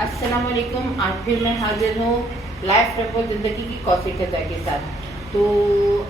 अस्सलाम वालेकुम। आज फिर मैं हाजिर हूँ लाइफ ट्रिपल ज़िंदगी की कॉफी कज़ा के साथ। तो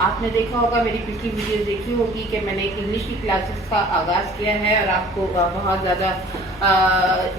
आपने देखा होगा, मेरी पिछली वीडियो देखी होगी कि मैंने इंग्लिश की क्लासेस का आगाज़ किया है और आपको बहुत ज़्यादा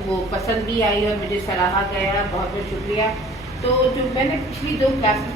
वो पसंद भी आई और मुझे सराहा गया। बहुत बहुत शुक्रिया। तो जो मैंने पिछली दो क्लासेस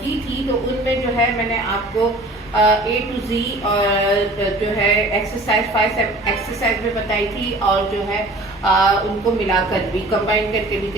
की थी, तो उनमें जो है मैंने आपको A to Z और जो है एक्सरसाइज 5 एक्सरसाइज में बताई थी और जो है उनको मिलाकर भी कंबाइन करके भी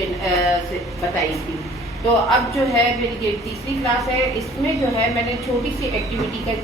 बताई थी। तो अब जो है मेरी ये तीसरी क्लास है, इसमें जो है मैंने छोटी सी एक्टिविटी का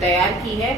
तैयार की है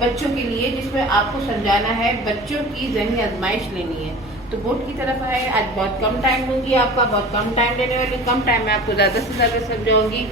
बच्चों के लिए, जिसमें आपको समझाना है, बच्चों की ज़हनी आजमाइश लेनी है। तो बोर्ड की तरफ आए। आज बहुत कम टाइम लूँगी आपका, बहुत कम टाइम देने वाली, कम टाइम में आपको ज़्यादा से ज़्यादा समझाऊंगी।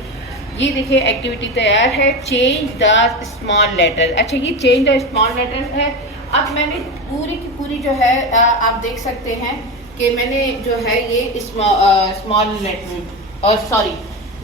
ये देखिए एक्टिविटी तैयार है, चेंज द स्मॉल लेटर। अच्छा, ये चेंज द स्मॉल लेटर है। अब मैंने पूरी की पूरी जो है आप देख सकते हैं कि मैंने जो है ये स्मॉल लेटर और सॉरी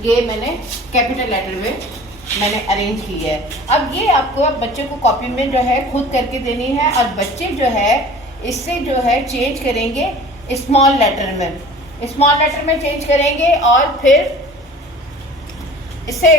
ये मैंने कैपिटल लेटर में मैंने अरेंज की है। अब ये आपको अब बच्चों को कॉपी में जो है खुद करके देनी है और बच्चे जो है इससे जो है चेंज करेंगे स्मॉल लेटर में चेंज करेंगे और फिर इससे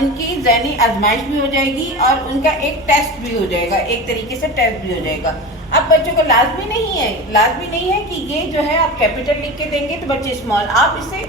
इनकी ज़हनी आजमाइश भी हो जाएगी और उनका एक टेस्ट भी हो जाएगा, एक तरीके से टेस्ट भी हो जाएगा। अब बच्चों को लाजमी नहीं है कि ये जो है आप कैपिटल लिख के देंगे तो बच्चे स्मॉल, आप इसे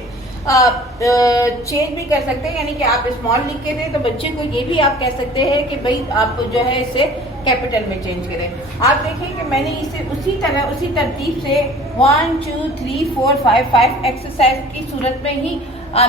चेंज भी कर सकते हैं, यानी कि आप स्मॉल लिख के दें तो बच्चे को ये भी आप कह सकते हैं कि भाई आप जो है इसे कैपिटल में चेंज करें। आप देखिए कि मैंने इसे उसी तरतीब से 1 2 3 4 5 एक्सरसाइज की सूरत में ही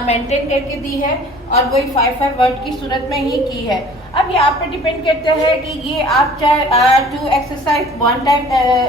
मेंटेन करके दी है और वही 5 वर्ड की सूरत में ही की है। अब ये आप पे डिपेंड करता है कि ये आप चाहे 2 एक्सरसाइज वन टाइम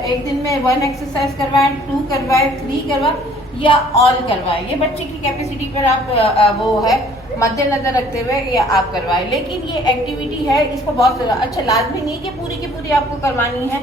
एक दिन में 1 एक्सरसाइज करवाएं, 2 करवाएं, 3 करवाएं या ऑल करवाएं। ये बच्चे की कैपेसिटी पर आप वो है मद्देनजर रखते हुए ये आप करवाएं। लेकिन ये एक्टिविटी है, इसको बहुत अच्छा लाजमी नहीं कि पूरी की पूरी आपको करवानी है।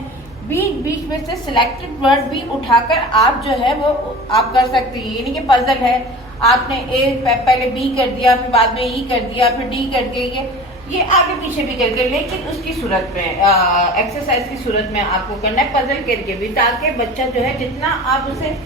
बीच में से सिलेक्टेड वर्ड भी उठाकर आप जो है वो आप कर सकती हैं, यानी कि पजल है, आपने ए पहले बी कर दिया, फिर बाद में ई कर दिया, फिर डी कर दिया, ये आगे पीछे भी करके, लेकिन उसकी सूरत में एक्सरसाइज की सूरत में आपको करना है पजल करके भी, ताकि बच्चा जो है जितना आप उसे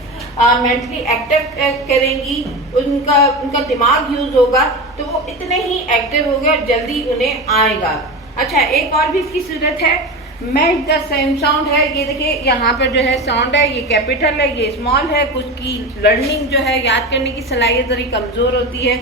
मेंटली एक्टिव करेंगी, उनका दिमाग यूज होगा तो वो इतने ही एक्टिव होंगे और जल्दी उन्हें आएगा। अच्छा, एक और भी इसकी सूरत है, मैच द सेम साउंड है। ये देखिए यहाँ पर जो है साउंड है, ये कैपिटल है, ये स्मॉल है। कुछ की लर्निंग जो है, याद करने की सलाहियत जरी कमज़ोर होती है,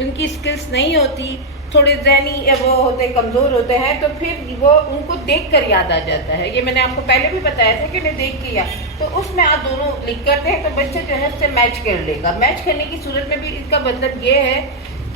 उनकी स्किल्स नहीं होती, थोड़े ज़हनी वो होते कमज़ोर होते हैं, तो फिर वो उनको देख कर याद आ जाता है। ये मैंने आपको पहले भी बताया था कि मैं देख के या तो उसमें आप दोनों लिख करते हैं तो बच्चा जो है उससे मैच कर लेगा। मैच करने की सूरत में भी इसका मतलब ये है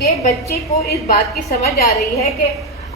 कि बच्चे को इस बात की समझ आ रही है कि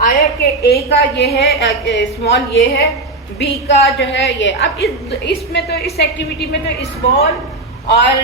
आया कि ए का ये है स्मॉल, ये है बी का जो है ये। अब इसमें तो इस एक्टिविटी में तो स्मॉल और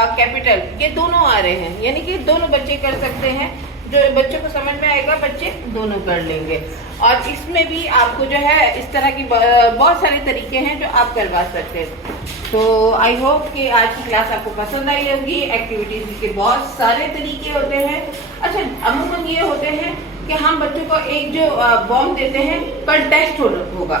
कैपिटल ये दोनों आ रहे हैं, यानी कि दोनों बच्चे कर सकते हैं। जो बच्चों को समझ में आएगा बच्चे दोनों कर लेंगे। और इसमें भी आपको जो है इस तरह की बहुत सारे तरीके हैं जो आप करवा सकते हैं। तो आई होप कि आज की क्लास आपको पसंद आई होगी। एक्टिविटीज के बहुत सारे तरीके होते हैं। अच्छा, अमूमन ये होते हैं कि हम बच्चों को एक जो बॉम्ब देते हैं, कल टेस्ट होगा,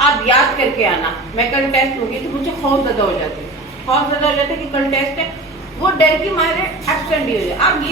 आप याद करके आना, मैं कल टेस्ट होगी, तो मुझे खौफ ज़्यादा हो जाते हैं कि कल टेस्ट है, वो डर की मारे एब्सेंट ही हो जाए। आप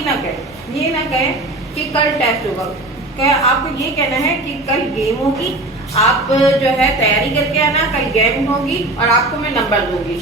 ये ना कहें कि कल टेस्ट होगा, आपको ये कहना है कि कल गेम होगी, आप जो है तैयारी करके आना, कल गेम होगी और आपको मैं नंबर दूंगी।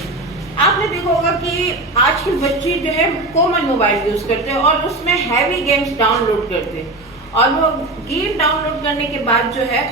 आपने देखा होगा कि आज के बच्चे जो है कॉमन मोबाइल यूज करते हैं और उसमें हैवी गेम्स डाउनलोड करते हैं, और वो गेम डाउनलोड करने के बाद जो है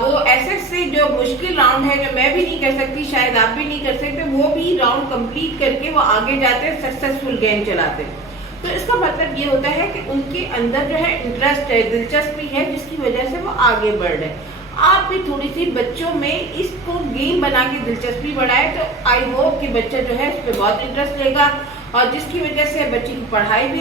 वो ऐसे जो मुश्किल राउंड है, जो मैं भी नहीं कर सकती, शायद आप भी नहीं कर सकते, वो भी राउंड कंप्लीट करके वो आगे जाते हैं, सक्सेसफुल गेम चलाते हैं। तो इसका मतलब ये होता है कि उनके अंदर जो है इंटरेस्ट है, दिलचस्पी है, जिसकी वजह से वो आगे बढ़ रहे हैं। आप भी थोड़ी सी बच्चों में इसको गेम बना के दिलचस्पी बढ़ाए, तो आई होप कि बच्चा जो है इस पर बहुत इंटरेस्ट लेगा और जिसकी वजह से बच्चे की पढ़ाई भी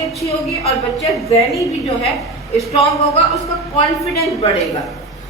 अच्छी होगी और बच्चा ज़हनी भी जो है स्ट्रॉन्ग होगा, उसका कॉन्फिडेंस बढ़ेगा।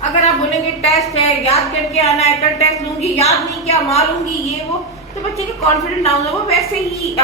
अगर आप बोलेंगे टेस्ट है, याद करके आना है, कल टेस्ट लूंगी, याद नहीं क्या मारूंगी ये वो, तो बच्चे के कॉन्फिडेंस डाउन होगा। वैसे ही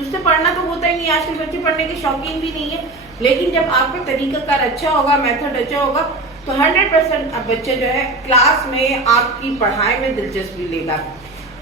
उससे पढ़ना तो होता ही नहीं, आजकल बच्चे पढ़ने के शौकीन भी नहीं है, लेकिन जब आपका तरीकाकार अच्छा होगा, मेथड अच्छा होगा, तो 100% बच्चे जो है क्लास में आपकी पढ़ाई में दिलचस्पी लेगा।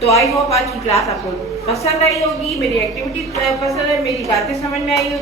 तो आई होप आज की क्लास आपको पसंद आई होगी, मेरी एक्टिविटी पसंद है, मेरी बातें समझ में आई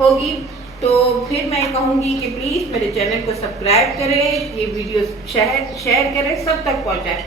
होगी। तो फिर मैं कहूँगी कि प्लीज़ मेरे चैनल को सब्सक्राइब करें, ये वीडियो शेयर करें, सब तक पहुँचाएं,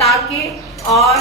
ताकि और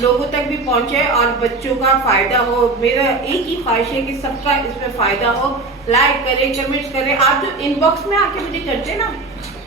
लोगों तक भी पहुँचे और बच्चों का फ़ायदा हो। मेरा एक ही ख्वाहिश है कि सबका इसमें फ़ायदा हो। लाइक करें, कमेंट्स करें। आप जो इनबॉक्स में आके मुझे करते हैं ना,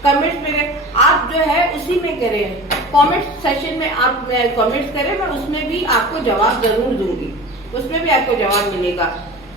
कमेंट्स में आप जो है उसी में करें, कमेंट सेशन में आप कमेंट्स करें, मैं उसमें भी आपको जवाब ज़रूर दूंगी, उसमें भी आपको जवाब मिलेगा।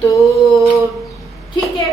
तो ठीक है,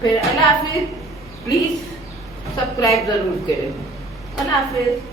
फिर अल्लाह हाफिज़। प्लीज़ सब्सक्राइब ज़रूर करें। अल्लाह हाफिज़।